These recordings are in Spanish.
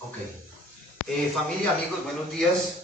Ok. Familia, amigos, buenos días.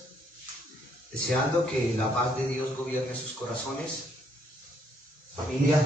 Deseando que la paz de Dios gobierne sus corazones. Familia,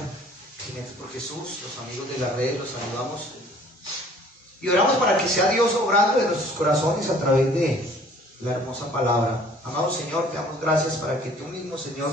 Jinetes por Jesús, los amigos de la red, los saludamos. Y oramos para que sea Dios obrando en nuestros corazones a través de la hermosa palabra. Amado Señor, te damos gracias para que tú mismo, Señor,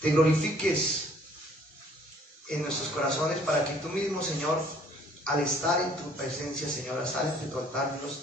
te glorifiques en nuestros corazones, para que tú mismo, Señor, al estar en tu presencia, Señor, sales de tu altar, Dios,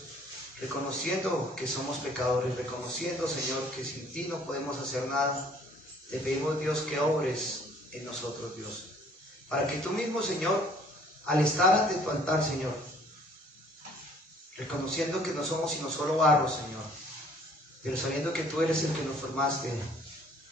reconociendo que somos pecadores, reconociendo, Señor, que sin ti no podemos hacer nada. Te pedimos, Dios, que obres en nosotros, Dios, para que tú mismo, Señor, al estar ante tu altar, Señor, reconociendo que no somos sino solo barro, Señor, pero sabiendo que tú eres el que nos formaste,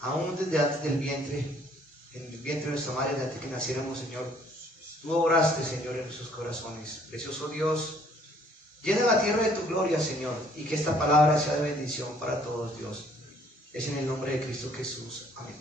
aún desde antes del vientre, en el vientre de nuestra madre, desde antes que naciéramos, Señor, tú obraste, Señor, en nuestros corazones. Precioso Dios, llena la tierra de tu gloria, Señor, y que esta palabra sea de bendición para todos, Dios. Es en el nombre de Cristo Jesús. Amén.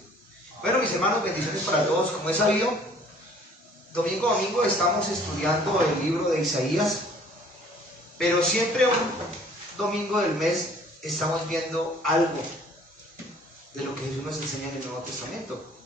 Bueno, mis hermanos, bendiciones para todos. Como es sabido, domingo a domingo estamos estudiando el libro de Isaías, pero siempre un domingo del mes estamos viendo algo de lo que Jesús nos enseña en el Nuevo Testamento.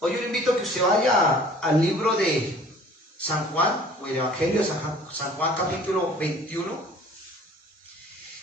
Hoy yo le invito a que usted vaya al libro de San Juan, o el Evangelio de San Juan capítulo 21.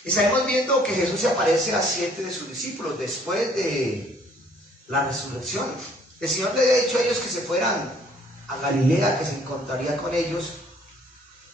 Estaremos viendo que Jesús se aparece a 7 de sus discípulos después de la resurrección. El Señor le había dicho a ellos que se fueran a Galilea, que se encontraría con ellos,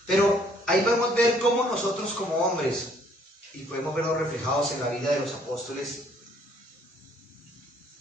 pero ahí podemos ver cómo nosotros como hombres, y podemos vernos reflejados en la vida de los apóstoles,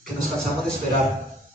que nos cansamos de esperar.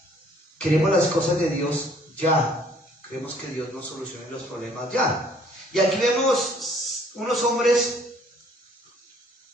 Queremos las cosas de Dios ya. Queremos que Dios nos solucione los problemas ya. Y aquí vemos unos hombres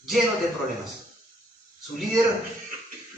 llenos de problemas. Su líder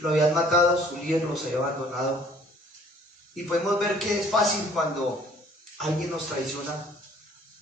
lo habían matado, su líder los había abandonado. Y podemos ver que es fácil cuando alguien nos traiciona.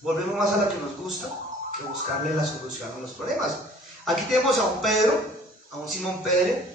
Volvemos más a lo que nos gusta que buscarle la solución a los problemas. Aquí tenemos a un Pedro, a un Simón Pedro.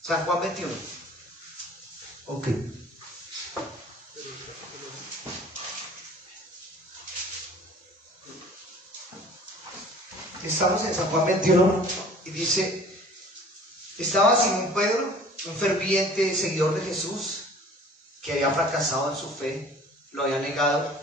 San Juan 21. Ok. Estamos en San Juan 21 y dice: estaba Simón Pedro, un ferviente seguidor de Jesús, que había fracasado en su fe, lo había negado,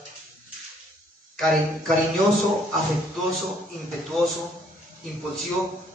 cariñoso, afectuoso, impetuoso, impulsivo,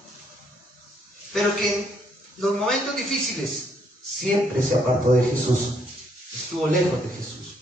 pero que en los momentos difíciles siempre se apartó de Jesús, estuvo lejos de Jesús.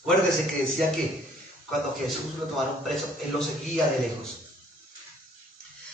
Acuérdese que decía que cuando Jesús lo tomaron preso, él lo seguía de lejos.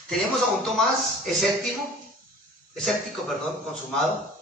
Tenemos a un Tomás escéptico, consumado,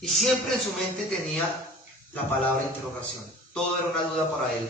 y siempre en su mente tenía la palabra interrogación. Todo era una duda para él.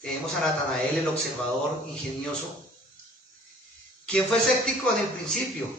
Tenemos a Natanael, el observador ingenioso, quien fue escéptico en el principio,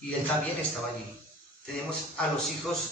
y él también estaba allí. Tenemos a los hijos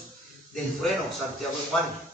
del trueno, Santiago y Juan.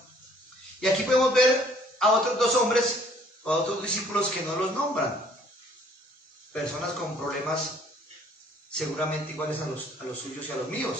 Y aquí podemos ver a otros dos hombres, a otros discípulos que no los nombran. Personas con problemas seguramente iguales a los suyos y a los míos.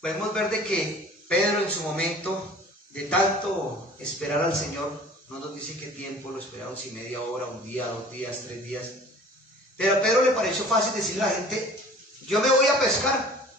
Podemos ver de que Pedro, en su momento de tanto esperar al Señor, no nos dice qué tiempo lo esperaron, si media hora, un día, 2 días, 3 días. Pero a Pedro le pareció fácil decirle a la gente: yo me voy a pescar,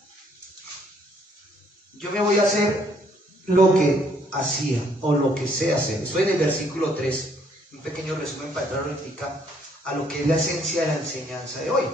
yo me voy a hacer lo que hacía o lo que sé hacer. Estoy en el versículo 3, un pequeño resumen para entrar ahorita a lo que es la esencia de la enseñanza de hoy.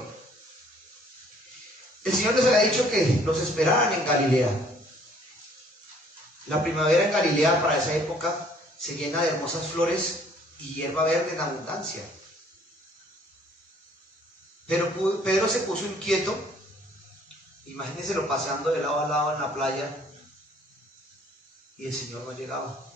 El Señor les había dicho que los esperaran en Galilea. La primavera en Galilea para esa época se llena de hermosas flores y hierba verde en abundancia. Pero Pedro se puso inquieto. Imagínenselo pasando de lado a lado en la playa y el Señor no llegaba.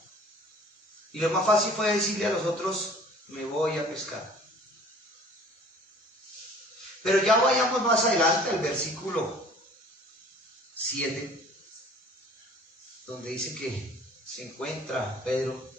Y lo más fácil fue decirle a los otros: me voy a pescar. Pero ya vayamos más adelante al versículo 7, donde dice que se encuentra Pedro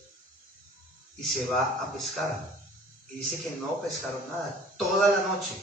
y se va a pescar. Y dice que no pescaron nada toda la noche.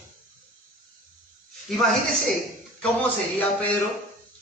Imagínense cómo sería Pedro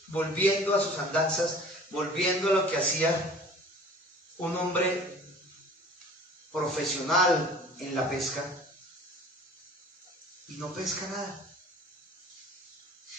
volviendo a sus andanzas, volviendo a lo que hacía un hombre profesional en la pesca y no pesca nada.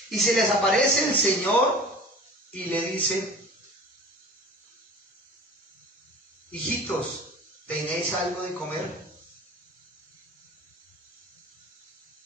Y se les aparece el Señor y le dice: hijitos, ¿tenéis algo de comer?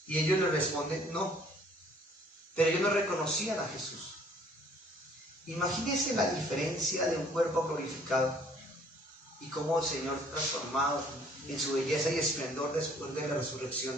Y ellos le responden: no. Pero ellos no reconocían a Jesús. Imagínense la diferencia de un cuerpo glorificado y cómo el Señor transformado en su belleza y esplendor después de la resurrección.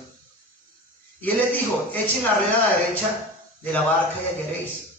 Y Él les dijo: echen la red a la derecha de la barca y hallaréis.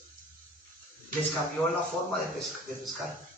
Les cambió la forma de pescar.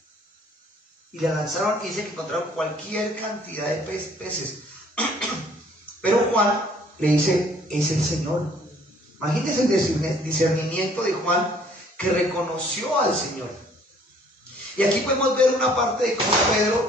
Y la lanzaron y dice que encontraron cualquier cantidad de peces. Pero Juan le dice: es el Señor. Imagínense el discernimiento de Juan, que reconoció al Señor. Y aquí podemos ver una parte de cómo Pedro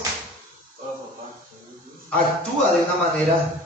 actúa de una manera.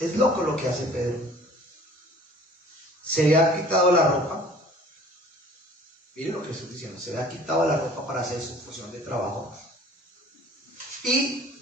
Es loco lo que hace Pedro. Se le ha quitado la ropa. Miren lo que estoy diciendo. Se le ha quitado la ropa para hacer su función de trabajo. Y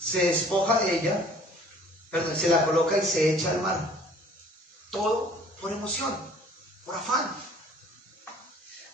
se despoja de ella. Perdón, se la coloca y se echa al mar. Todo por emoción, por afán.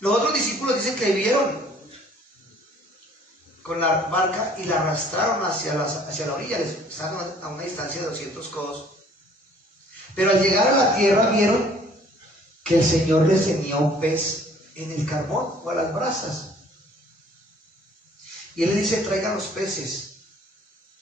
Los otros discípulos dicen que vieron con la barca y la arrastraron hacia la orilla. Estaban a una distancia de 200 codos. Pero al llegar a la tierra vieron que el Señor les tenía un pez en el carbón o a las brasas. Y Él les dice: traigan los peces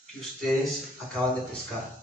que ustedes acaban de pescar.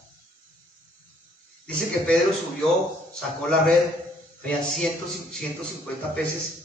Dice que Pedro subió, sacó la red, había 150 peces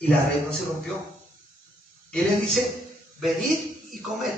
y la red no se rompió. Y Él les dice: venid y comed.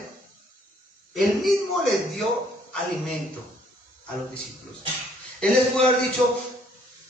Él mismo les dio alimento a los discípulos. Él les puede haber dicho,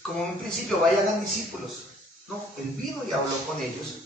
como en principio, vayan, hagan discípulos. No, Él vino y habló con ellos.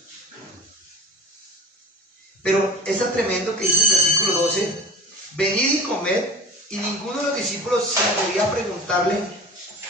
Pero es tan tremendo que dice el versículo 12: venid y comed. Y ninguno de los discípulos se atrevía a preguntarle: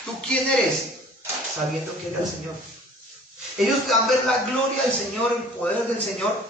¿tú quién eres? Sabiendo que era el Señor. Ellos van a ver la gloria del Señor, el poder del Señor.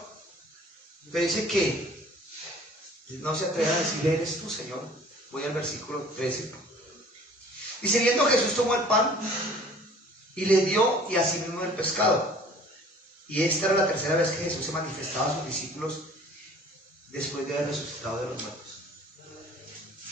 Pero dice que no se atreven a decirle: ¿eres tú, Señor? Voy al versículo 13. Dice: viendo Jesús tomó el pan y le dio, y asimismo el pescado. Y esta era la tercera vez que Jesús se manifestaba a sus discípulos después de haber resucitado de los muertos.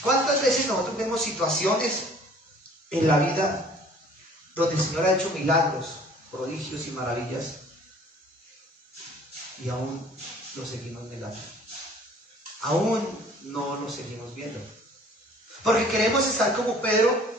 ¿Cuántas veces nosotros vemos situaciones en la vida donde el Señor ha hecho milagros, prodigios y maravillas, y aún lo seguimos negando? Aún no lo seguimos viendo. Porque queremos estar como Pedro.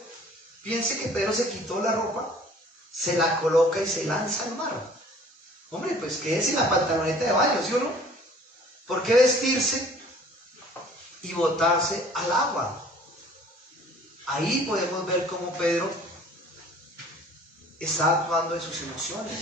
Piense que Pedro se quitó la ropa, se la coloca y se lanza al mar. Hombre, pues quédese en la pantaloneta de baño, ¿sí o no? ¿Por qué vestirse y botarse al agua? Ahí podemos ver cómo Pedro está actuando en sus emociones.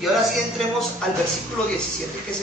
Y ahora sí entremos al versículo 17, que es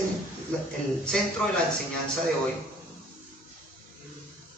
el centro de la enseñanza de hoy.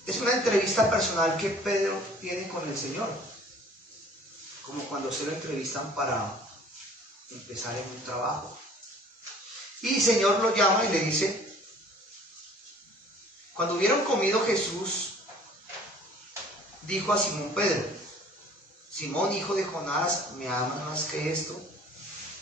Es una entrevista personal que Pedro tiene con el Señor, como cuando se lo entrevistan para empezar en un trabajo. Y el Señor lo llama y le dice: cuando hubieron comido, Jesús dijo a Simón Pedro: Simón, hijo de Jonás, ¿me amas más que esto?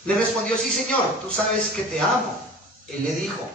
Le respondió: sí, Señor, tú sabes que te amo. Él le dijo: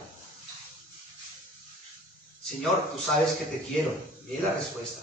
Señor, tú sabes que te quiero. Mire la respuesta.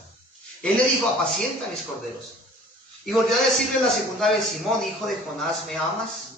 Él le dijo: apacienta mis corderos. Y volvió a decirle la segunda vez: Simón, hijo de Jonás, ¿me amas?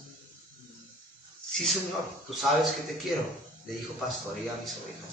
Sí, Señor, tú sabes que te quiero. Le dijo: pastorea mis ovejas.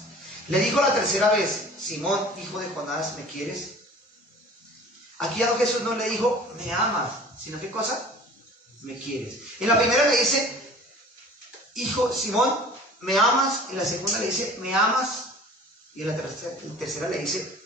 Le dijo la tercera vez: Simón, hijo de Jonás, ¿me quieres? Aquí ya Jesús no le dijo: me amas, sino ¿qué cosa? Me quieres. En la primera le dice: hijo Simón, ¿me amas? En la segunda le dice: ¿me amas? Y en la tercera le dice: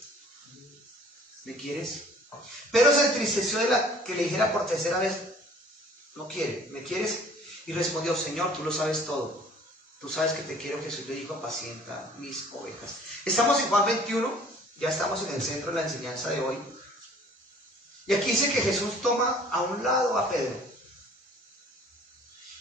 ¿me quieres? Pero se entristeció de que le dijera por tercera vez: no quiere, ¿me quieres? Y respondió: Señor, tú lo sabes todo. Tú sabes que te quiero. Jesús le dijo: apacienta mis ovejas. Estamos en Juan 21, ya estamos en el centro de la enseñanza de hoy. Y aquí dice que Jesús toma a un lado a Pedro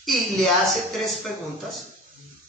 y le hace tres preguntas.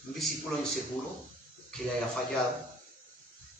Un discípulo inseguro, que le haya fallado.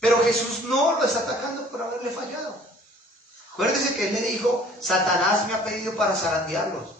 Pero Jesús no lo está atacando por haberle fallado. Acuérdese que él le dijo, Satanás me ha pedido para zarandearlos,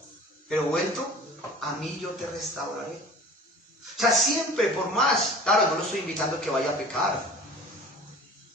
pero vuelto, a mí yo te restauraré. O sea, siempre, por más, claro, no lo estoy invitando a que vaya a pecar,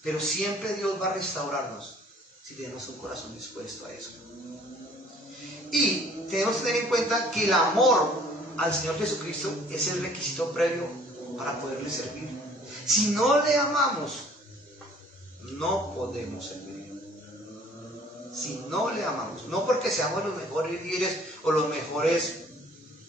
pero siempre Dios va a restaurarnos si tenemos un corazón dispuesto a eso. Y tenemos que tener en cuenta que el amor al Señor Jesucristo es el requisito previo para poderle servir. Si no le amamos, no podemos servir. Si no le amamos, no porque seamos los mejores líderes o los mejores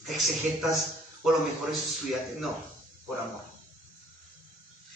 exegetas o los mejores estudiantes, no, por amor.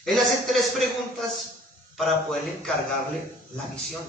Él hace 3 preguntas para poderle encargarle la misión.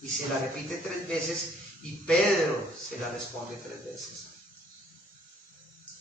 Y se la repite 3 veces y Pedro se la responde 3 veces.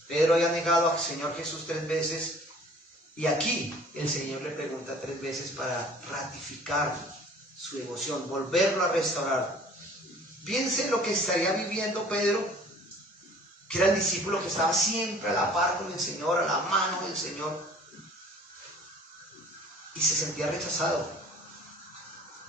Pedro había negado al Señor Jesús 3 veces y aquí el Señor le pregunta 3 veces para ratificar su devoción, volverlo a restaurar. Piense lo que estaría viviendo Pedro, que era el discípulo que estaba siempre a la par con el Señor, a la mano del Señor, y se sentía rechazado,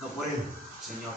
no por el Señor,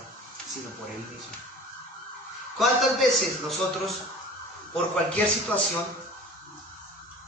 sino por él mismo. ¿Cuántas veces nosotros, por cualquier situación,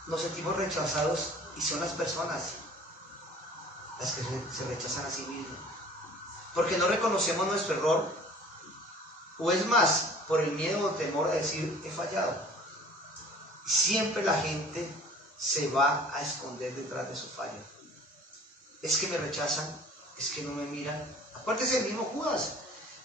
nos sentimos rechazados y son las personas las que se rechazan a sí mismas? Porque no reconocemos nuestro error, o es más, por el miedo o temor a decir, he fallado. Siempre la gente se va a esconder detrás de su falla. Es que me rechazan, es que no me miran. Acuérdese del mismo Judas.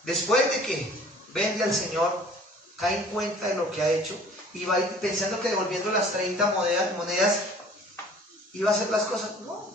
Después de que vende al Señor, cae en cuenta de lo que ha hecho y va pensando que devolviendo las 30 monedas iba a hacer las cosas. No.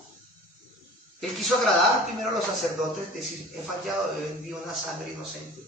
Él quiso agradar primero a los sacerdotes, decir, he fallado, he vendido una sangre inocente.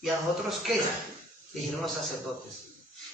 ¿Y a nosotros qué? Dijeron los sacerdotes.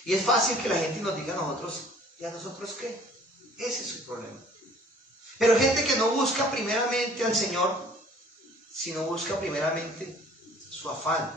Y es fácil que la gente nos diga a nosotros, ¿y a nosotros qué? Ese es su problema. Pero gente que no busca primeramente al Señor, sino busca primeramente su afán,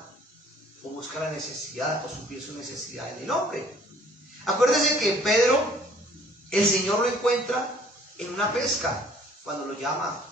o busca la necesidad, o suplir su necesidad en el hombre. Acuérdense que Pedro, el Señor lo encuentra en una pesca, cuando lo llama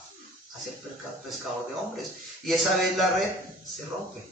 a ser pescador de hombres, y esa vez la red se rompe.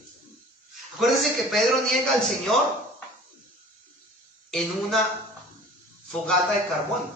Acuérdense que Pedro niega al Señor en una fogata de carbón.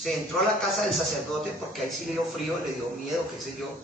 Se entró a la casa del sacerdote porque ahí sí le dio frío, le dio miedo, qué sé yo,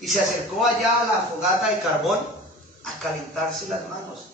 y se acercó allá a la fogata de carbón a calentarse las manos.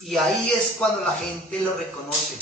Y ahí es cuando la gente lo reconoce.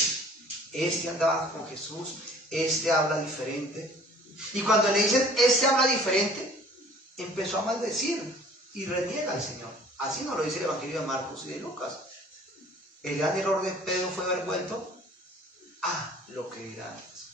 Este andaba con Jesús, este habla diferente. Y cuando le dicen, este habla diferente, empezó a maldecir y reniega al Señor. Así nos lo dice el Evangelio de Marcos y de Lucas. El gran error de Pedro fue haber vuelto a lo que era antes.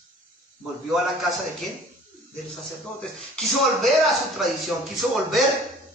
Volvió a la casa ¿de quién? De los sacerdotes. Quiso volver a su tradición, quiso volver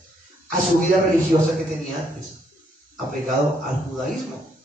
a su vida religiosa que tenía antes, apegado al judaísmo.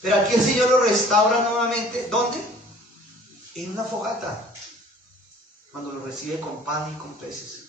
Pero aquí el Señor lo restaura nuevamente. ¿Dónde? En una fogata, cuando lo recibe con pan y con peces.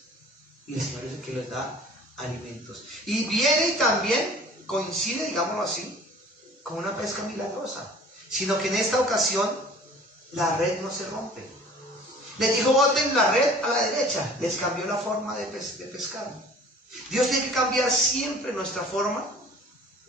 Y el Señor es el que les da alimentos. Y viene y también coincide, digámoslo así, con una pesca milagrosa. Sino que en esta ocasión la red no se rompe. Les dijo, boten la red a la derecha. Les cambió la forma de pescar. Dios tiene que cambiar siempre nuestra forma,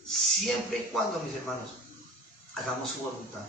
siempre y cuando, mis hermanos, hagamos su voluntad.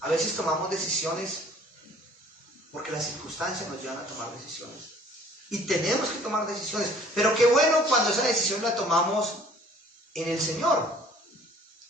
A veces tomamos decisiones porque las circunstancias nos llevan a tomar decisiones. Y tenemos que tomar decisiones. Pero qué bueno cuando esa decisión la tomamos en el Señor.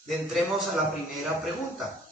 Entremos a la primera pregunta.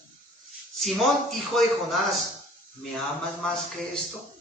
Simón, hijo de Jonás, ¿me amas más que esto?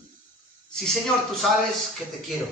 Sí, Señor, tú sabes que te quiero.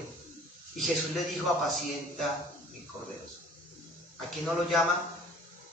Y Jesús le dijo, apacienta mis corderos. Aquí no lo llama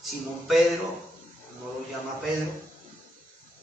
Simón Pedro, no lo llama Pedro,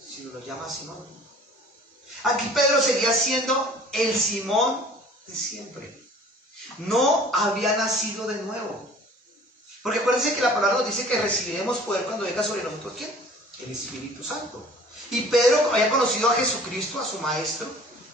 sino lo llama Simón. Aquí Pedro seguía siendo el Simón de siempre. No había nacido de nuevo. Porque acuérdense que la palabra nos dice que recibiremos poder cuando venga sobre nosotros, ¿quién? El Espíritu Santo. Y Pedro había conocido a Jesucristo, a su maestro,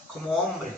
como hombre.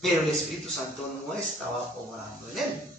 Pero el Espíritu Santo no estaba obrando en él.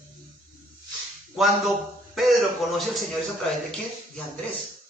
Cuando Pedro conoce al Señor es a través de ¿quién? De Andrés.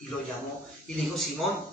Y lo llamó y le dijo, Simón,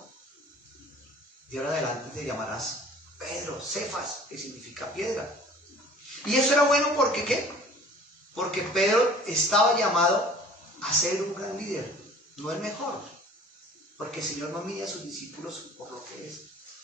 de ahora en adelante te llamarás Pedro, Cefas, que significa piedra. Y eso era bueno porque ¿qué? Porque Pedro estaba llamado a ser un gran líder, no el mejor. Porque el Señor no mide a sus discípulos por lo que es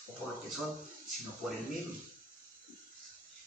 o por lo que son, sino por Él mismo.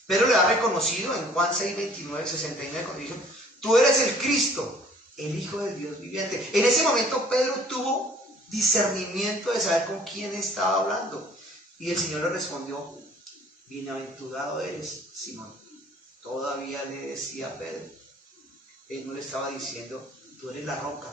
Pedro le ha reconocido en Juan 6, 29, 69, cuando dijo, tú eres el Cristo, el Hijo del Dios viviente. En ese momento Pedro tuvo discernimiento de saber con quién estaba hablando. Y el Señor le respondió, bienaventurado eres, Simón. Todavía le decía a Pedro. Él no le estaba diciendo, tú eres la roca,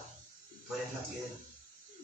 tú eres la piedra.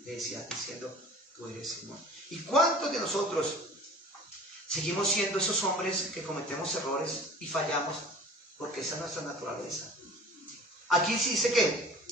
Le decía diciendo, tú eres Simón. ¿Y cuántos de nosotros seguimos siendo esos hombres que cometemos errores y fallamos? Porque esa es nuestra naturaleza. Aquí sí dice que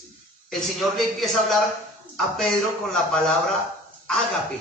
el Señor le empieza a hablar a Pedro con la palabra ágape.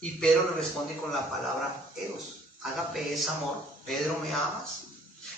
Y Pedro le responde con la palabra eros. Ágape es amor. Pedro, ¿me amas?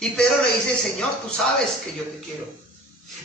Y Pedro le dice, Señor, tú sabes que yo te quiero.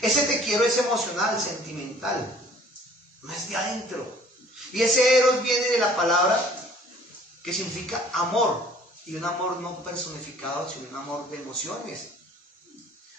Ese te quiero es emocional, sentimental. No es de adentro. Y ese eros viene de la palabra que significa amor. Y un amor no personificado, sino un amor de emociones.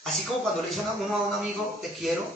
Así como cuando le dicen a uno a un amigo, te quiero,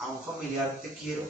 a un familiar, te quiero.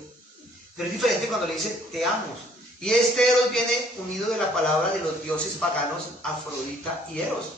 Pero es diferente cuando le dice, te amo. Y este eros viene unido de la palabra de los dioses paganos, Afrodita y Eros,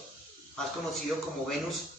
más conocido como Venus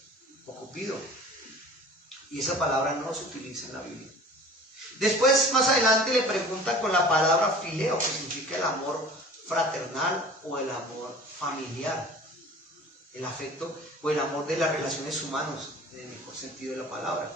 o Cupido. Y esa palabra no se utiliza en la Biblia. Después, más adelante, le pregunta con la palabra fileo, que significa el amor fraternal o el amor familiar. El afecto o el amor de las relaciones humanas, en el mejor sentido de la palabra.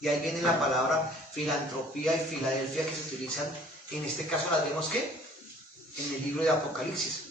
Y ahí viene la palabra filantropía y Filadelfia que se utilizan, en este caso las vemos ¿qué? En el libro de Apocalipsis.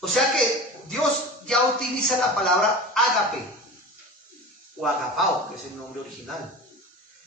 O sea que Dios ya utiliza la palabra ágape o agapao, que es el nombre original,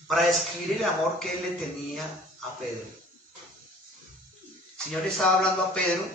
para describir el amor que él le tenía a Pedro. El Señor le estaba hablando a Pedro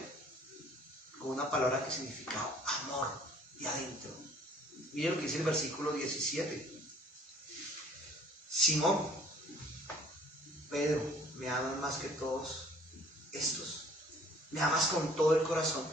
con una palabra que significa amor. Y adentro. Miren lo que dice el versículo 17. Simón, Pedro, me amas más que todos estos. Me amas con todo el corazón.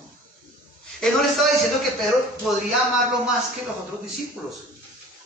Él no le estaba diciendo que Pedro podría amarlo más que los otros discípulos.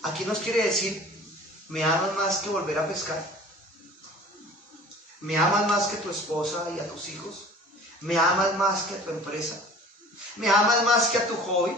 Aquí nos quiere decir, me amas más que volver a pescar. Me amas más que tu esposa y a tus hijos. Me amas más que a tu empresa. Me amas más que a tu hobby.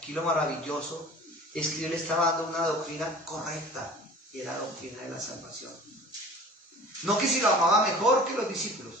Aquí lo maravilloso es que Dios le estaba dando una doctrina correcta, y era la doctrina de la salvación. No que si lo amaba mejor que los discípulos,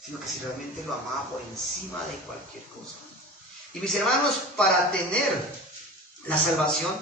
sino que si realmente lo amaba por encima de cualquier cosa. Y mis hermanos, para tener la salvación,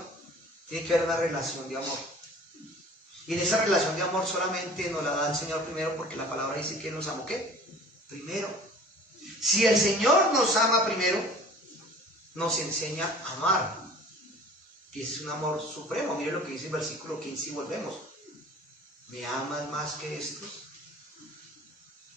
tiene que haber una relación de amor. Y en esa relación de amor solamente nos la da el Señor primero, porque la palabra dice que Él nos amó, ¿qué? Primero. Si el Señor nos ama primero, nos enseña a amar. Y ese es un amor supremo. Mire lo que dice el versículo 15 y volvemos. ¿Me amas más que estos?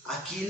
Aquí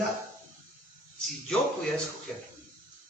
si yo pudiera escoger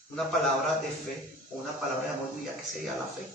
una palabra de fe o una palabra de amor, diría que sería la fe.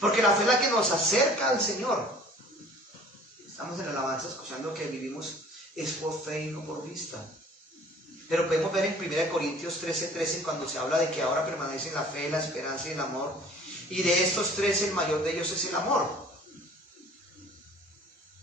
Porque la fe es la que nos acerca al Señor. Estamos en la alabanza escuchando que vivimos es por fe y no por vista. Pero podemos ver en 1 Corintios 13, cuando se habla de que ahora permanecen la fe, la esperanza y el amor. Y de estos tres, el mayor de ellos es el amor.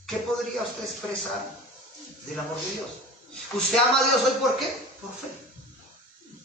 ¿Qué podría usted expresar del amor de Dios? ¿Usted ama a Dios hoy por qué? Por fe.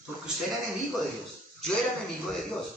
Porque usted era enemigo de Dios. Yo era enemigo de Dios.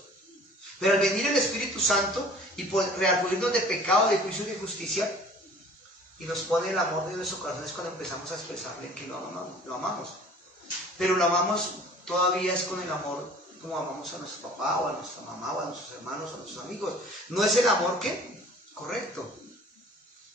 Pero al venir el Espíritu Santo y reargulirnos de pecado, de juicio y de justicia, y nos pone el amor de nuestro corazón, es cuando empezamos a expresarle que lo amamos. Pero lo amamos todavía es con el amor como amamos a nuestro papá o a nuestra mamá o a nuestros hermanos o a nuestros amigos. No es el amor ¿qué? Correcto.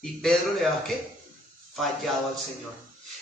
Y Pedro le ha ¿qué? Fallado al Señor.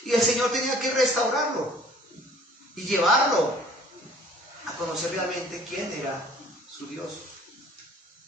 Y el Señor tenía que restaurarlo y llevarlo a conocer realmente quién era su Dios.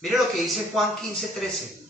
Mire lo que dice Juan 15:13.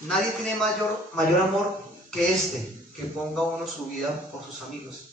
Nadie tiene mayor amor que este, que ponga uno su vida por sus amigos.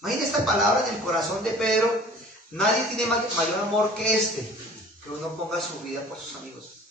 Imagina esta palabra en el corazón de Pedro. Nadie tiene mayor amor que este, que uno ponga su vida por sus amigos.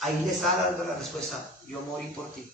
Ahí le está dando la respuesta, yo morí por ti.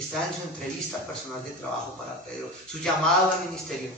está en su entrevista personal de trabajo para Pedro, su llamado al ministerio.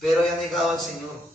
Pedro había negado al Señor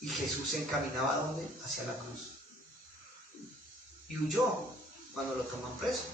y Jesús se encaminaba ¿a dónde? Hacia la cruz. Y huyó cuando lo toman preso.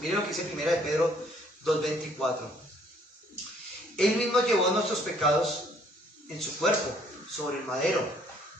Miren lo que dice 1 de Pedro 2:24. Él mismo llevó nuestros pecados en su cuerpo, sobre el madero,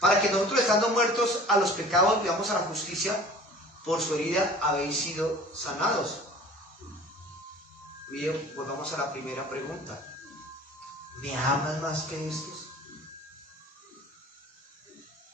para que nosotros, estando muertos a los pecados, vivamos a la justicia. Por su herida habéis sido sanados. Bien, volvamos a la primera pregunta. ¿Me amas más que estos?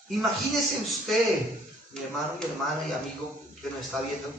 Imagínese usted, mi hermano y hermana y amigo que nos está viendo,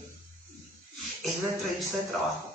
en una entrevista de trabajo.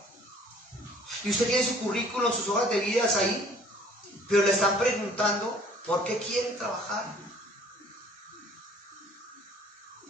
Y usted tiene su currículum, sus hojas de vida ahí, pero le están preguntando por qué quiere trabajar.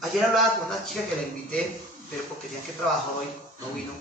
Ayer hablaba con una chica que la invité, pero porque tenía que trabajar hoy, no vino.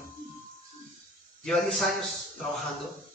Lleva 10 años trabajando.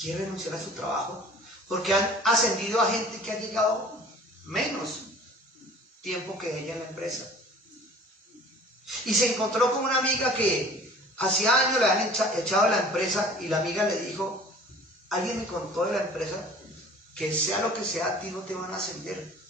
Quiere renunciar a su trabajo porque han ascendido a gente que ha llegado menos tiempo que ella en la empresa. Y se encontró con una amiga que hacía años le habían echado de la empresa y la amiga le dijo, alguien me contó de la empresa que sea lo que sea, a ti no te van a ascender.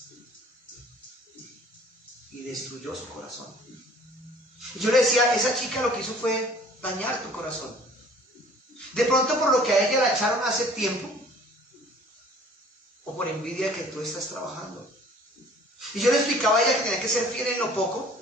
Y destruyó su corazón. Y yo le decía, esa chica lo que hizo fue dañar tu corazón. De pronto por lo que a ella la echaron hace tiempo, o por envidia de que tú estás trabajando. Y yo le explicaba a ella que tenía que ser fiel en lo poco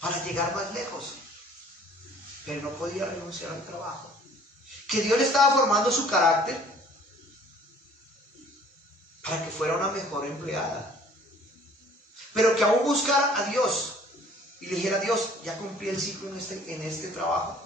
para llegar más lejos, pero no podía renunciar al trabajo. Que Dios le estaba formando su carácter para que fuera una mejor empleada, pero que aún buscara a Dios y le dijera, Dios, ya cumplí el ciclo en este trabajo.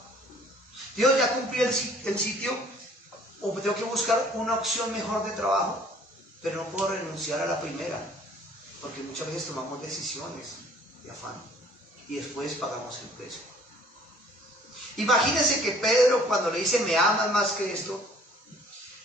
Dios, ya cumplí el sitio, o tengo que buscar una opción mejor de trabajo, pero no puedo renunciar a la primera, porque muchas veces tomamos decisiones de afán y después pagamos el precio. Imagínense que Pedro, cuando le dice, ¿me amas más que esto?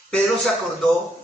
Pedro se acordó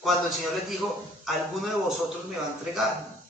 cuando el Señor les dijo, alguno de vosotros me va a entregar.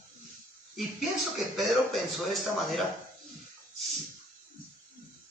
Y pienso que Pedro pensó de esta manera,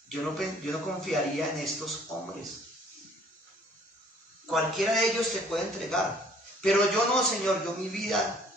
yo no confiaría en estos hombres. Cualquiera de ellos te puede entregar, pero yo no, Señor, yo mi vida,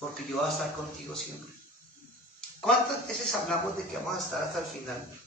porque yo voy a estar contigo siempre. ¿Cuántas veces hablamos de que vamos a estar hasta el final,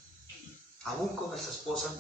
aún con nuestra esposa,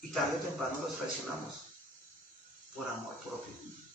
y tarde o temprano los traicionamos? Por amor propio,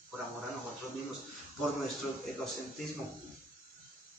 por amor a nosotros mismos, por nuestro egocentrismo.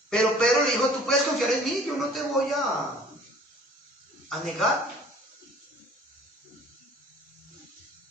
Pero Pedro le dijo, tú puedes confiar en mí, yo no te voy a negar.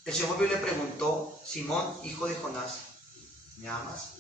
El Señor le preguntó, Simón, hijo de Jonás, ¿me amas?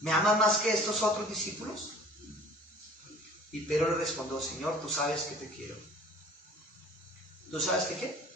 ¿Me amas más que estos otros discípulos? Y Pedro le respondió, Señor, tú sabes que te quiero. ¿Tú sabes que qué?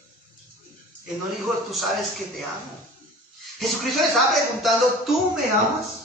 Él no le dijo, tú sabes que te amo. Jesucristo le estaba preguntando, ¿tú me amas?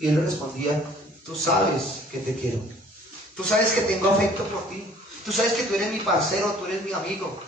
Y él le respondía, tú sabes que te quiero. Tú sabes que tengo afecto por ti. Tú sabes que tú eres mi parcero, tú eres mi amigo.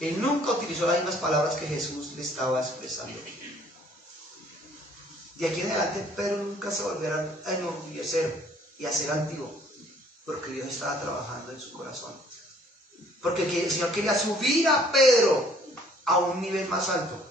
Él nunca utilizó las mismas palabras que Jesús le estaba expresando. De aquí en adelante, Pedro nunca se volverá a enorgullecer y a ser antiguo, porque Dios estaba trabajando en su corazón. Porque el Señor quería subir a Pedro a un nivel más alto,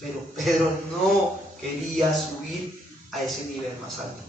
pero Pedro no quería subir a ese nivel más alto.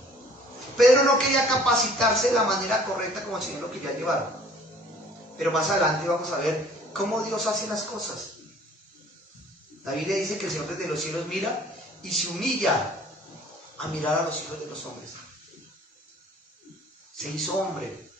Pedro no quería capacitarse de la manera correcta como el Señor lo quería llevar. Pero más adelante vamos a ver cómo Dios hace las cosas. La Biblia dice que el Señor desde los cielos mira y se humilla a mirar a los hijos de los hombres. Se hizo hombre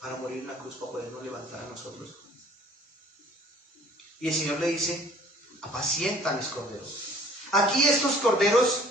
para morir en la cruz, para podernos levantar a nosotros. Y el Señor le dice, apacienta mis corderos. Aquí estos corderos,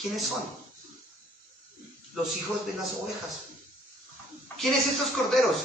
¿quiénes son? Los hijos de las ovejas. ¿Quiénes estos corderos?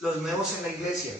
Los nuevos en la iglesia.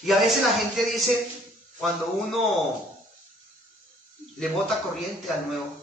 Y a veces la gente dice, cuando uno le bota corriente al nuevo,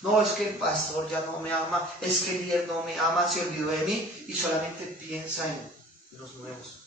no, es que el pastor ya no me ama, es que el líder no me ama, se olvidó de mí y solamente piensa en los nuevos.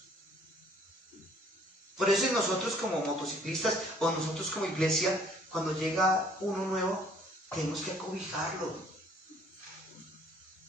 Por eso nosotros como motociclistas o nosotros como iglesia, cuando llega uno nuevo, tenemos que acobijarlo.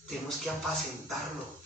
tenemos que apacentarlo.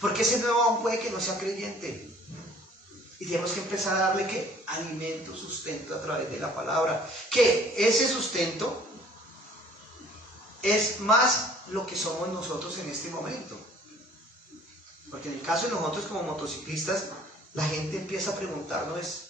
Porque ese nuevo aún puede que no sea creyente. Y tenemos que empezar a darle ¿qué? Alimento, sustento a través de la palabra. Que ese sustento es más lo que somos nosotros en este momento. Porque en el caso de nosotros como motociclistas, la gente empieza a preguntarnos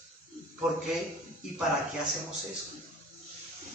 ¿por qué y para qué hacemos eso?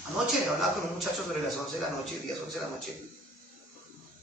Anoche hablaba con un muchacho sobre las 11 de la noche, días 11 de la noche,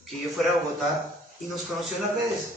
que yo fuera a Bogotá y nos conoció en las redes.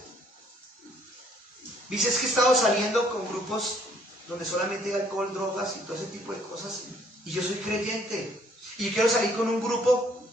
Dice, es que he estado saliendo con grupos donde solamente hay alcohol, drogas y todo ese tipo de cosas, y yo soy creyente, y yo quiero salir con un grupo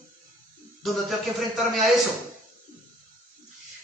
donde tengo que enfrentarme a eso.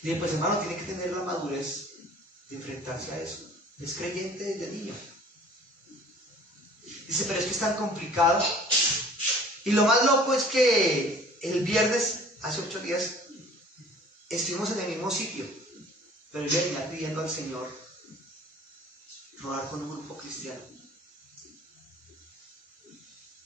Y dije, pues hermano, tiene que tener la madurez de enfrentarse a eso. Es creyente desde niño. Dice, pero es que es tan complicado. Y lo más loco es que el viernes, hace 8 días, estuvimos en el mismo sitio, pero yo venía pidiendo al Señor rodar con un grupo cristiano.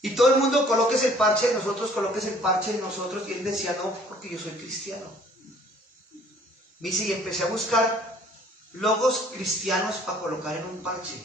Y todo el mundo, colóquese el parche de nosotros, colóquese el parche de nosotros. Y él decía, no, porque yo soy cristiano. Me dice, y empecé a buscar logos cristianos para colocar en un parche.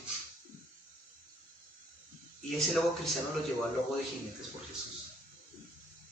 Y ese logo cristiano lo llevó al logo de Jinetes por Jesús.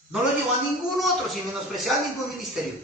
No lo llevó a ningún otro, sin menospreciar ningún ministerio.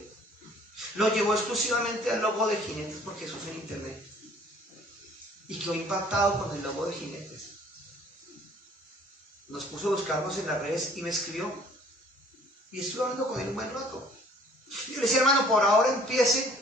Lo llevó exclusivamente al logo de Jinetes por Jesús en internet. Y quedó impactado con el logo de Jinetes. Nos puso a buscarnos en las redes y me escribió. Y estuve hablando con él un buen rato. Y yo le decía, hermano, por ahora empiece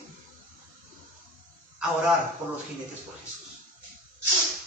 a orar por los Jinetes por Jesús.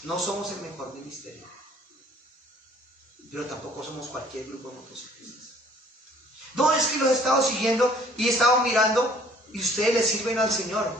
No somos el mejor ministerio, pero tampoco somos cualquier grupo de motociclistas. No, es que los he estado siguiendo y he estado mirando y ustedes le sirven al Señor.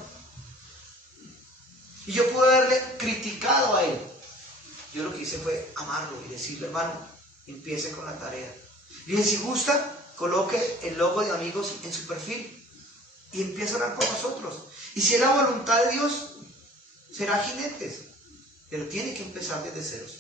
Y yo pude haberle criticado a él. Yo lo que hice fue amarlo y decirle, hermano, empiece con la tarea. Y dije, si gusta, coloque el logo de amigos en su perfil y empiece a orar por nosotros. Y si es la voluntad de Dios, será Jinetes, pero tiene que empezar desde ceros.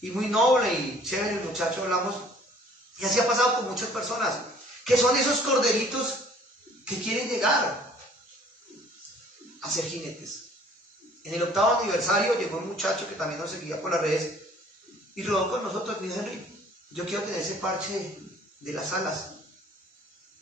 Y muy noble y chévere el muchacho, hablamos, y así ha pasado con muchas personas, que son esos corderitos que quieren llegar a ser jinetes. En el 8º aniversario llegó un muchacho que también nos seguía por las redes y rodó con nosotros. Me dijo, Henry, yo quiero tener ese parche de las alas.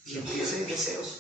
Y empiece desde ceros.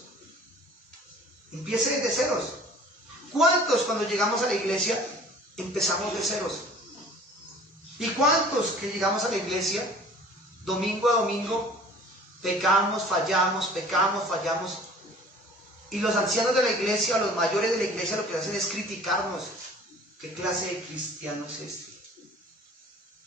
Empiece desde ceros. ¿Cuántos cuando llegamos a la iglesia empezamos de ceros? ¿Y cuántos que llegamos a la iglesia domingo a domingo pecamos, fallamos, fallamos? Y los ancianos de la iglesia, los mayores de la iglesia, lo que hacen es criticarnos. ¿Qué clase de cristiano es este?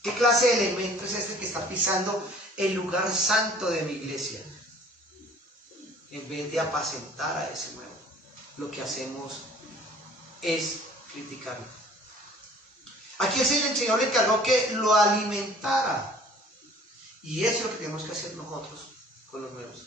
¿Qué clase de elemento es este que está pisando el lugar santo de mi iglesia? En vez de apacentar a ese nuevo, lo que hacemos es criticarlo. Aquí el Señor le encargó que lo alimentara. Y eso es lo que tenemos que hacer nosotros con los nuevos,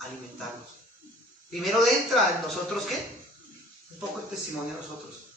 alimentarlos. Primero entra en nosotros, ¿qué? Un poco el testimonio de nosotros.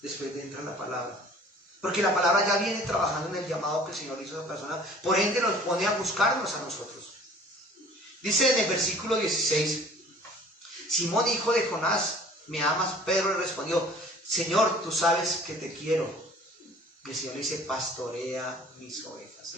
Después entra la palabra. Porque la palabra ya viene trabajando en el llamado que el Señor hizo a esa persona. Por ende nos pone a buscarnos a nosotros. Dice en el versículo 16, Simón, hijo de Jonás, ¿me amas? Pedro le respondió, Señor, tú sabes que te quiero. Y el Señor le dice, pastorea mis ovejas.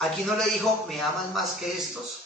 Aquí no le dijo, ¿me amas más que estos?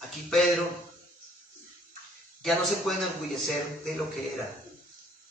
Aquí Pedro ya no se puede enorgullecer de lo que era,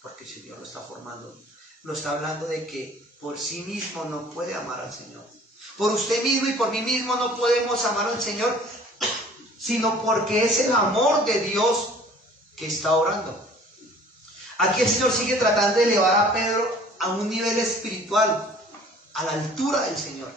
porque el Señor lo está formando. Lo está hablando de que por sí mismo no puede amar al Señor. Por usted mismo y por mí mismo no podemos amar al Señor, sino porque es el amor de Dios que está orando. Aquí el Señor sigue tratando de elevar a Pedro a un nivel espiritual, a la altura del Señor.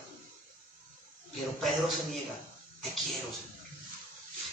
Pero Pedro se niega, te quiero, Señor.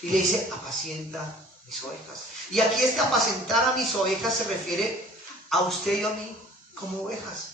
Y le dice, apacienta mis ovejas. Y aquí este apacentar a mis ovejas se refiere a usted y a mí como ovejas.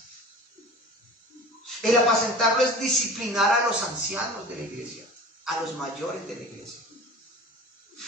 El apacentarlo es disciplinar a los ancianos de la iglesia, a los mayores de la iglesia.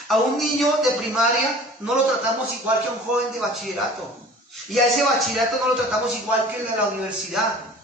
A un niño de primaria no lo tratamos igual que a un joven de bachillerato. Y a ese bachillerato no lo tratamos igual que el de la universidad.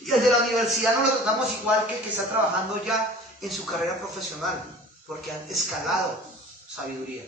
Y el de la universidad no lo tratamos igual que el que está trabajando ya en su carrera profesional, porque han escalado sabiduría.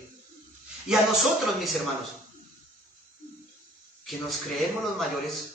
Y a nosotros, mis hermanos, que nos creemos los mayores,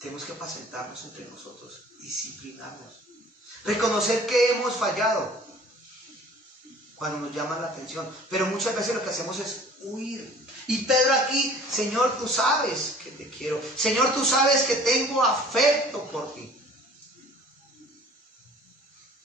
tenemos que apacentarnos entre nosotros, disciplinarnos, reconocer que hemos fallado cuando nos llaman la atención, pero muchas veces lo que hacemos es huir. Y Pedro aquí: Señor, tú sabes que te quiero, Señor, tú sabes que tengo afecto por ti.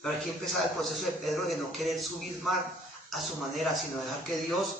Pero aquí empezaba el proceso de Pedro de no querer subir más a su manera, sino dejar que Dios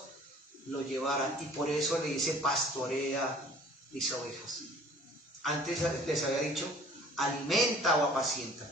lo llevara. Y por eso le dice: pastorea mis ovejas. Antes les había dicho: alimenta o apacienta.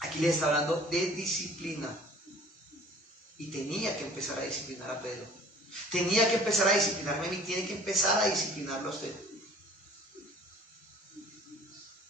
Aquí le está hablando de disciplina. Y tenía que empezar a disciplinar a Pedro. Tenía que empezar a disciplinarme a mí. Tiene que empezar a disciplinarlo a usted.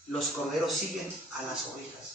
Los corderos siguen a las ovejas.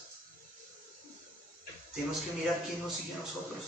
Tenemos que mirar quién nos sigue a nosotros.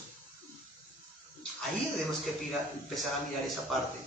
Ahí tenemos que empezar a mirar esa parte.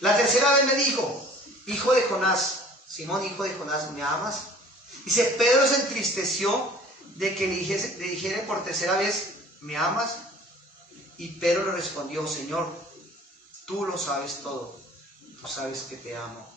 La tercera vez me dijo: hijo de Jonás, Simón, hijo de Jonás, ¿me amas? Dice: Pedro se entristeció de que le dijera por tercera vez: ¿me amas? Y Pedro le respondió: Señor, tú lo sabes todo, tú sabes que te amo.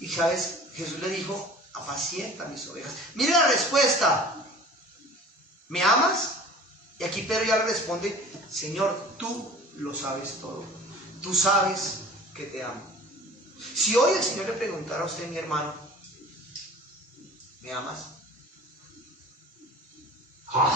Y sabes, Jesús le dijo: apacienta mis ovejas. Mire la respuesta: ¿me amas? Y aquí Pedro ya le responde: Señor, tú lo sabes todo, tú sabes que te amo. Si hoy el Señor le preguntara a usted, mi hermano: ¿me amas?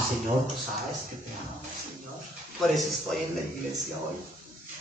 Señor, tú sabes que te amo, Señor. Por eso estoy en la iglesia hoy.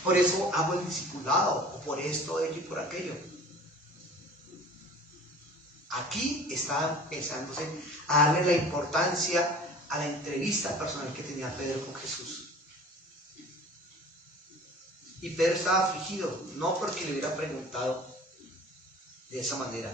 Por eso hago el discipulado, o por esto, ello y por aquello. Aquí está empezándose a darle la importancia a la entrevista personal que tenía Pedro con Jesús. Y Pedro estaba afligido, no porque le hubiera preguntado de esa manera,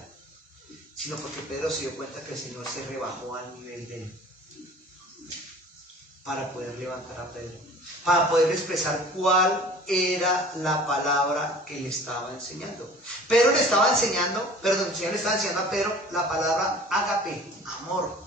sino porque Pedro se dio cuenta que el Señor se rebajó al nivel de él para poder levantar a Pedro, para poder expresar cuál era la palabra que le estaba enseñando. El Señor le estaba enseñando a Pedro la palabra ágape, amor,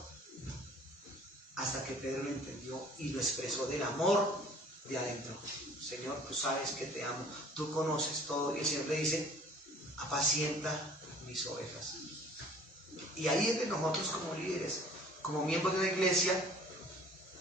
hasta que Pedro lo entendió y lo expresó del amor de adentro. Señor, tú sabes que te amo, tú conoces todo. Y el Señor le dice: apacienta mis ovejas. Y ahí es de nosotros como líderes, como miembros de la iglesia,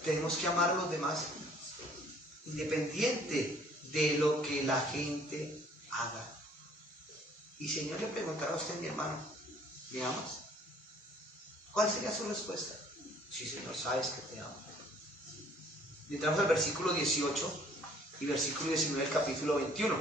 tenemos que amar a los demás, independiente de lo que la gente haga. Y Señor le preguntará a usted, mi hermano: ¿me amas? ¿Cuál sería su respuesta? Sí, Señor, sabes que te amo. Y entramos al versículo 18 y versículo 19 del capítulo 21.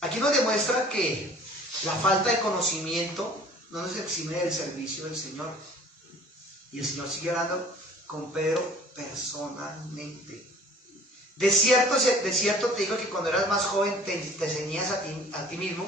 Aquí nos demuestra que la falta de conocimiento no nos exime del servicio del Señor. Y el Señor sigue hablando con Pedro personalmente. De cierto te digo que cuando eras más joven te ceñías a ti mismo,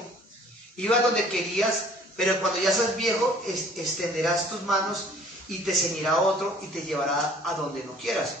ibas donde querías, pero cuando ya seas viejo extenderás tus manos y te ceñirá otro y te llevará a donde no quieras.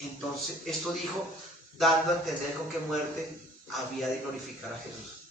Entonces, esto dijo, dando a entender con qué muerte había de glorificar a Jesús.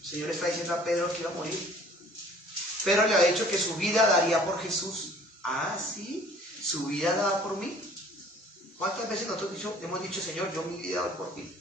El Señor está diciendo a Pedro que iba a morir. Pedro le había dicho que su vida daría por Jesús. Ah, sí, su vida daba por mí. ¿Cuántas veces nosotros hemos dicho: Señor, yo mi vida doy por ti?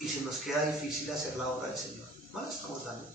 Y se nos queda difícil hacer la obra del Señor. No la estamos dando.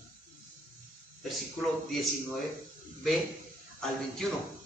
Versículo 19b al 21.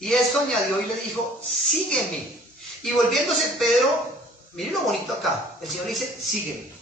Y esto añadió y le dijo: sígueme. Y volviéndose Pedro, miren lo bonito acá, el Señor dice: sígueme.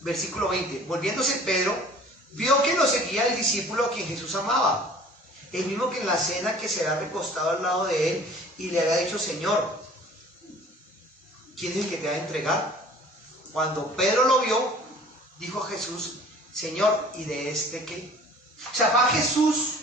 Versículo 20. Volviéndose Pedro, vio que lo seguía el discípulo a quien Jesús amaba, el mismo que en la cena que se había recostado al lado de él y le había dicho: Señor, ¿quién es el que te va a entregar? Cuando Pedro lo vio, dijo a Jesús: Señor, ¿y de este qué? O sea, va Jesús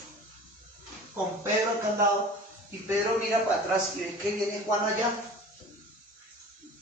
con Pedro acá al lado, y Pedro mira para atrás y ve que viene Juan allá.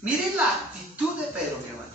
Miren la actitud de Pedro, mi hermano,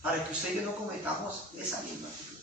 para que usted y yo no cometamos esa misma actitud.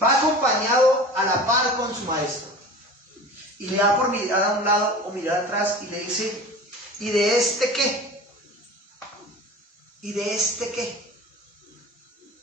Va acompañado a la par con su maestro, y le da por mirar a un lado o mirar atrás, y le dice: ¿y de este qué? ¿Y de este qué?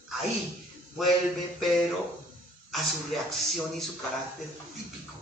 Ahí vuelve Pedro a su reacción y su carácter típico.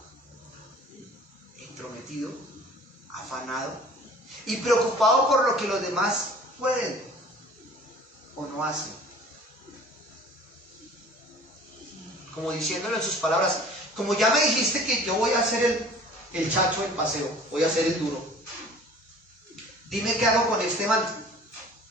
resentido, afanado y preocupado por lo que los demás pueden o no hacen. Como diciéndole en sus palabras, como ya me dijiste que yo voy a hacer el chacho del paseo, voy a hacer el duro, dime qué hago con este man,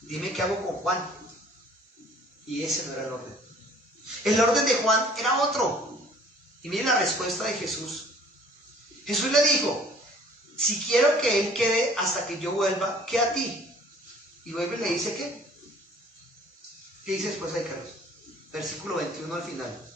dime qué hago con Juan. Y ese no era el orden. El orden de Juan era otro. Y miren la respuesta de Jesús. Jesús le dijo, si quiero que él quede hasta que yo vuelva, ¿qué a ti? Y vuelve y le dice, ¿qué? ¿Qué dice después ahí, Carlos? Versículo 21 al final.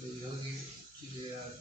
Le dijo que quiere dar.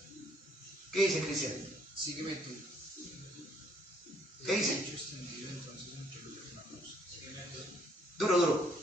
¿Qué dice, Cristian? Sígueme tú. ¿Qué dice? Extendido, entonces, entre los hermanos. Sígueme tú. Duro.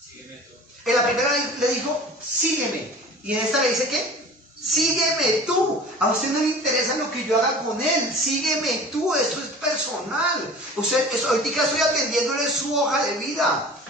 Sígueme tú. En la primera le dijo, sígueme. Y en esta le dice, ¿qué? Sígueme tú. A usted no le interesa lo que yo haga con él. Sígueme tú. Esto es personal. Ahorita estoy atendiéndole su hoja de vida.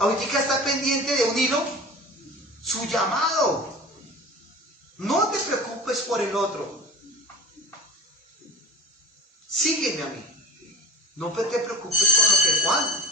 Ahorita está pendiente de un hilo. Su llamado. No te preocupes por el otro. Sígueme a mí. No te preocupes por lo que Juan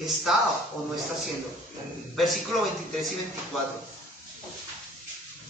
está o no está haciendo. Versículo 23 y 24.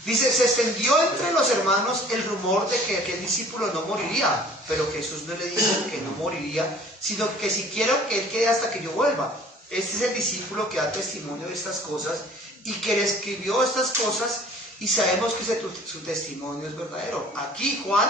Dice, se extendió entre los hermanos el rumor de que aquel discípulo no moriría, pero Jesús no le dijo que no moriría, sino que si quiero que él quede hasta que yo vuelva. Este es el discípulo que da testimonio de estas cosas y que le escribió estas cosas, y sabemos que su testimonio es verdadero. Aquí Juan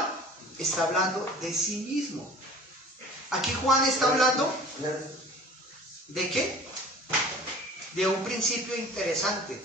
está hablando de sí mismo. Aquí Juan está hablando ¿de qué? De un principio interesante.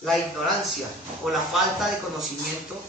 La ignorancia o la falta de conocimiento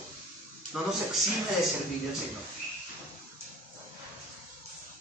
no nos exime de servir al Señor.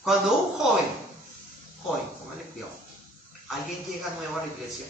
Cuando un joven, póngale cuidado, alguien llega nuevo a la iglesia,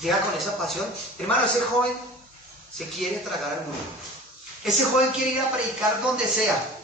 llega con esa pasión, hermano, ese joven se quiere tragar al mundo. Ese joven quiere ir a predicar donde sea.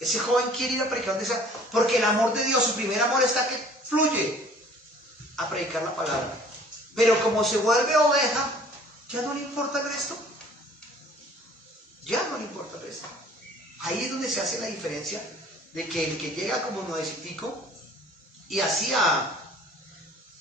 Ese joven quiere ir a predicar donde sea, porque el amor de Dios, su primer amor está que fluye a predicar la palabra. Pero como se vuelve oveja, ya no le importa el resto. Ya no le importa el resto. Ahí es donde se hace la diferencia de que el que llega como nuevecitico y hacía...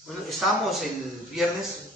Bueno, estábamos el viernes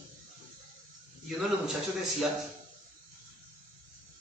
y uno de los muchachos decía,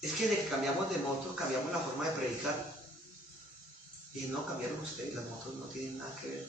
es que de que cambiamos de moto, cambiamos la forma de predicar. Y no cambiaron ustedes, las motos no tienen nada que ver.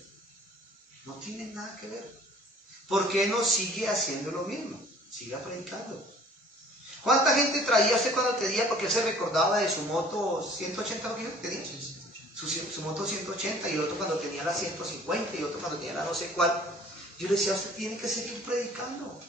No tienen nada que ver. ¿Por qué no sigue haciendo lo mismo? Siga predicando. ¿Cuánta gente traía usted cuando tenía? Porque él se recordaba de su moto 180, ¿lo que tenía? Sí, Su moto 180, y el otro cuando tenía la 150, y el otro cuando tenía la no sé cuál. Yo le decía, usted tiene que seguir predicando.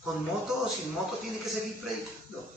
Con moto o sin moto tiene que seguir predicando.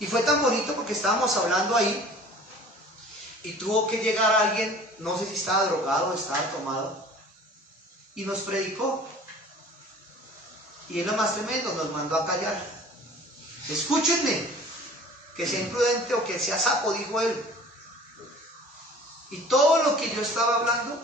Y fue tan bonito porque estábamos hablando ahí y tuvo que llegar alguien, no sé si estaba drogado o estaba tomado, y nos predicó. Y es lo más tremendo, nos mandó a callar. Escúchenme, que sea imprudente o que sea sapo, dijo él. Y todo lo que yo estaba hablando,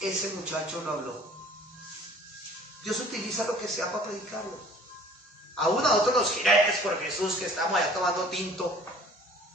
ese muchacho lo habló. Dios utiliza lo que sea para predicarlo. Aún a otros los jinetes por Jesús, que estamos allá tomando tinto,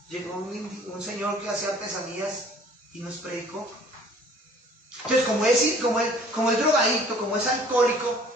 llegó un señor que hacía artesanías y nos predicó. Entonces, como es drogadicto, como es alcohólico,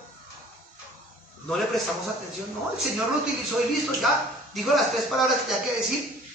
no le prestamos atención. No, el Señor lo utilizó y listo, ya dijo las 3 palabras que tenía que decir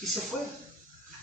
y se fue.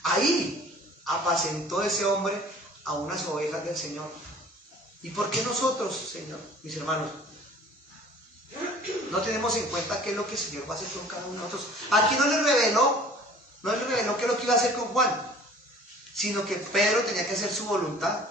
Ahí apacentó ese hombre a unas ovejas del Señor. ¿Y por qué nosotros, Señor, mis hermanos, no tenemos en cuenta qué es lo que el Señor va a hacer con cada uno de nosotros? Aquí no le reveló qué es lo que iba a hacer con Juan, sino que Pedro tenía que hacer su voluntad,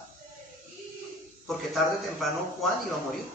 porque tarde o temprano Juan iba a morir,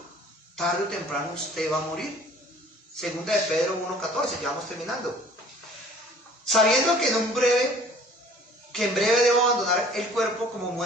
tarde o temprano usted va a morir. Segunda de Pedro 1:14, ya vamos terminando. Sabiendo que en breve debo abandonar el cuerpo como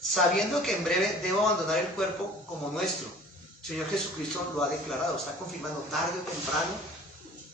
sabiendo que en breve debo abandonar el cuerpo como nuestro. El Señor Jesucristo lo ha declarado, está confirmando, tarde o temprano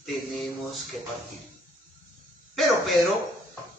tenemos que partir. Pero Pedro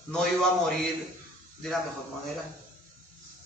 no iba a morir de la mejor manera,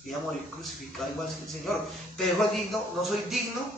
iba a morir crucificado igual que el Señor. Pero es digno, no soy digno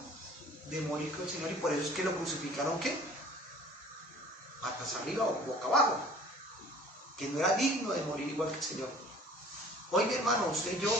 de morir con el Señor, y por eso es que lo crucificaron, ¿qué? patas arriba o boca abajo, que no era digno de morir igual que el Señor. Hoy, mi hermano, usted y yo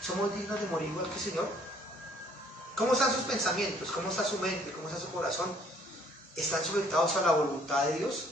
somos dignos de morir igual que el Señor. ¿Cómo están sus pensamientos? ¿Cómo está su mente? ¿Cómo está su corazón? ¿Están sujetados a la voluntad de Dios?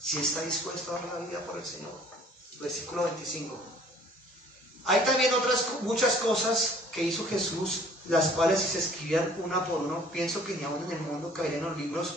Si está dispuesto a dar la vida por el Señor. Versículo 25. Hay también muchas cosas que hizo Jesús, las cuales si se escribían una por uno, pienso que ni aún en el mundo caerían los libros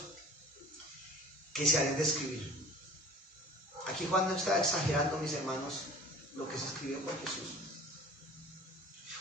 que se harían de escribir. Aquí Juan no está exagerando, mis hermanos, lo que se escribió por Jesús.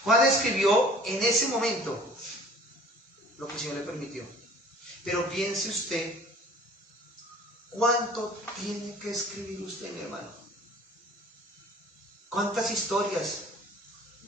Juan escribió en ese momento lo que el Señor le permitió. Pero piense usted, ¿cuánto tiene que escribir usted, mi hermano? ¿Cuántas historias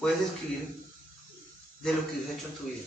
puedes escribir de lo que Dios ha hecho en tu vida?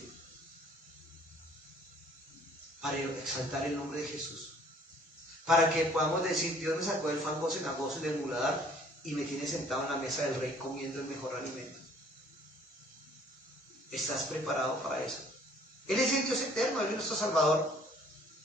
Para exaltar el nombre de Jesús. Para que podamos decir, Dios me sacó del fango cenagoso y del muladar y me tiene sentado en la mesa del rey comiendo el mejor alimento. ¿Estás preparado para eso? Él es el Dios eterno, Él es nuestro Salvador.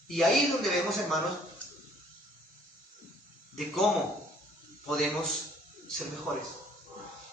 Y ahí es donde vemos, hermanos, de cómo podemos ser mejores.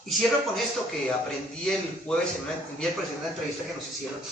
Y cierro con esto que aprendí el miércoles en una entrevista que nos hicieron,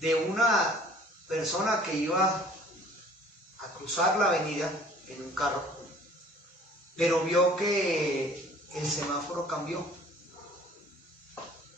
de una persona que iba a cruzar la avenida en un carro, pero vio que el semáforo cambió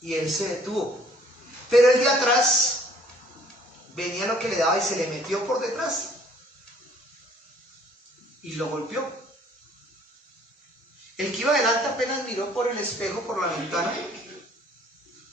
y él se detuvo, pero el de atrás venía lo que le daba y se le metió por detrás y lo golpeó. El que iba adelante apenas miró por el espejo, por la ventana,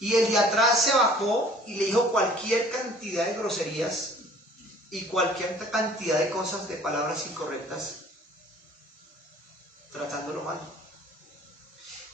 y el de atrás se bajó y le dijo cualquier cantidad de groserías y cualquier cantidad de cosas, de palabras incorrectas, tratándolo mal.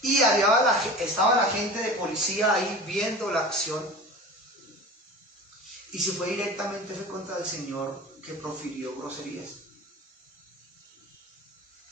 Y estaba la gente de policía ahí viendo la acción, y se fue directamente contra el señor que profirió groserías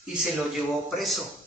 y se lo llevó preso.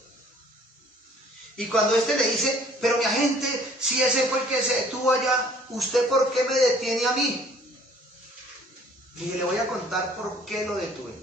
Y cuando este le dice, pero mi agente, si ese fue el que se detuvo allá, ¿usted por qué me detiene a mí? Y le voy a contar por qué lo detuve.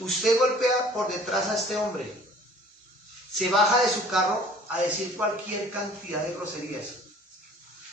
Usted golpea por detrás a este hombre, se baja de su carro a decir cualquier cantidad de groserías.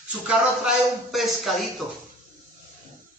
Su carro trae un pescadito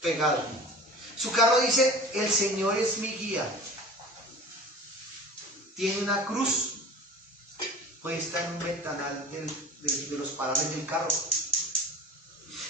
pegado. Su carro dice, el Señor es mi guía. Tiene una cruz puesta en un ventanal de los parables del carro.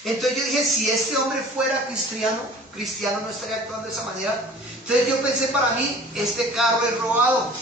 Entonces yo dije, si este hombre fuera cristiano no estaría actuando de esa manera. Entonces yo pensé, para mí, este carro es robado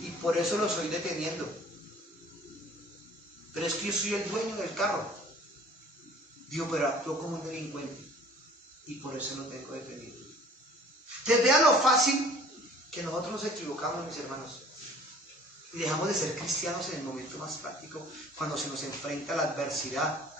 y por eso lo estoy deteniendo. Pero es que yo soy el dueño del carro. Digo, pero actuó como un delincuente y por eso lo tengo detenido. Entonces vean lo fácil que nosotros nos equivocamos, mis hermanos, y dejamos de ser cristianos en el momento más práctico, cuando se nos enfrenta la adversidad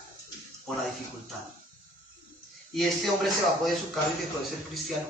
o la dificultad. Y este hombre se bajó de su carro y dejó de ser cristiano,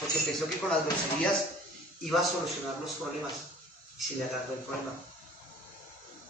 porque pensó que con las groserías iba a solucionar los problemas, y se le agrandó el problema.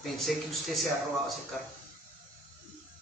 Pensé que usted se ha robado ese carro.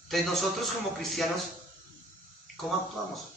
Entonces nosotros como cristianos, ¿cómo actuamos?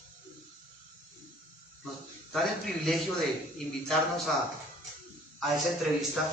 Nos dan el privilegio de invitarnos a esa entrevista.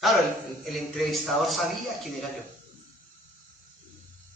Claro, el entrevistador sabía quién era yo.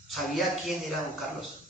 Sabía quién era don Carlos.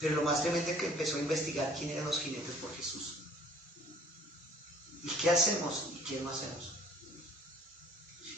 Pero lo más tremendo es que empezó a investigar quién eran los jinetes por Jesús. ¿Y qué hacemos y qué no hacemos?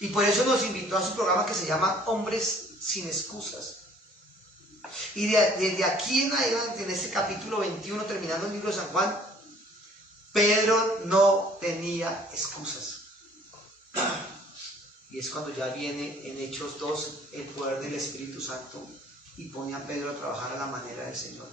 Y por eso nos invitó a su programa que se llama Hombres sin Excusas. Y desde aquí en adelante, en este capítulo 21, terminando el libro de San Juan, Pedro no tenía excusas. Y es cuando ya viene en Hechos 2 el poder del Espíritu Santo y pone a Pedro a trabajar a la manera del Señor.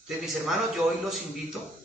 Entonces, mis hermanos, yo hoy los invito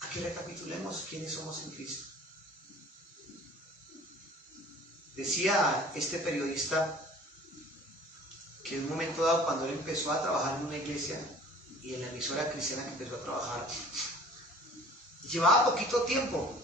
a que recapitulemos quiénes somos en Cristo. Decía este periodista que en un momento dado, cuando él empezó a trabajar en una iglesia y en la emisora cristiana que empezó a trabajar, llevaba poquito tiempo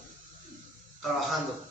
trabajando,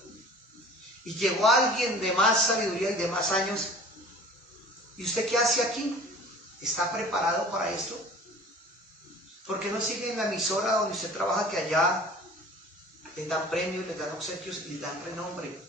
y llegó alguien de más sabiduría y de más años ¿Y usted qué hace aquí? ¿Está preparado para esto? ¿Por qué no sigue en la emisora donde usted trabaja, que allá les dan premios, les dan obsequios y les dan renombre?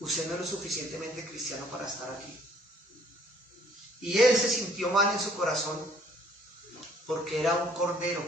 Usted no es lo suficientemente cristiano para estar aquí. Y él se sintió mal en su corazón porque era un cordero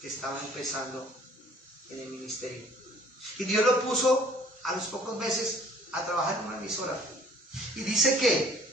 que estaba empezando en el ministerio. Y Dios lo puso a los pocos meses a trabajar en una emisora. Y dice que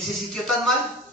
se sintió tan mal,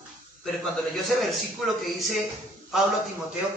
pero cuando leyó ese versículo que dice Pablo a Timoteo,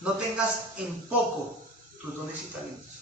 no tengas en poco tus dones y talentos.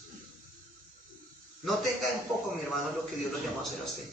No tenga en poco, mi hermano, lo que Dios lo llamó a hacer a usted.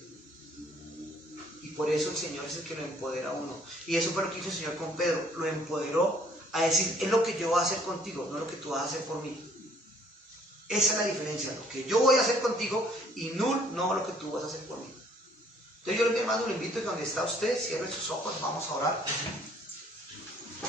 Y por eso el Señor es el que lo empodera a uno. Y eso fue lo que hizo el Señor con Pedro. Lo empoderó a decir, es lo que yo voy a hacer contigo, no lo que tú vas a hacer por mí. Esa es la diferencia, lo que yo voy a hacer contigo y no lo que tú vas a hacer por mí. Entonces yo, mi hermano, lo invito a que donde está usted, cierre sus ojos, vamos a orar.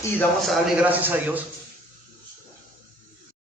Y vamos a darle gracias a Dios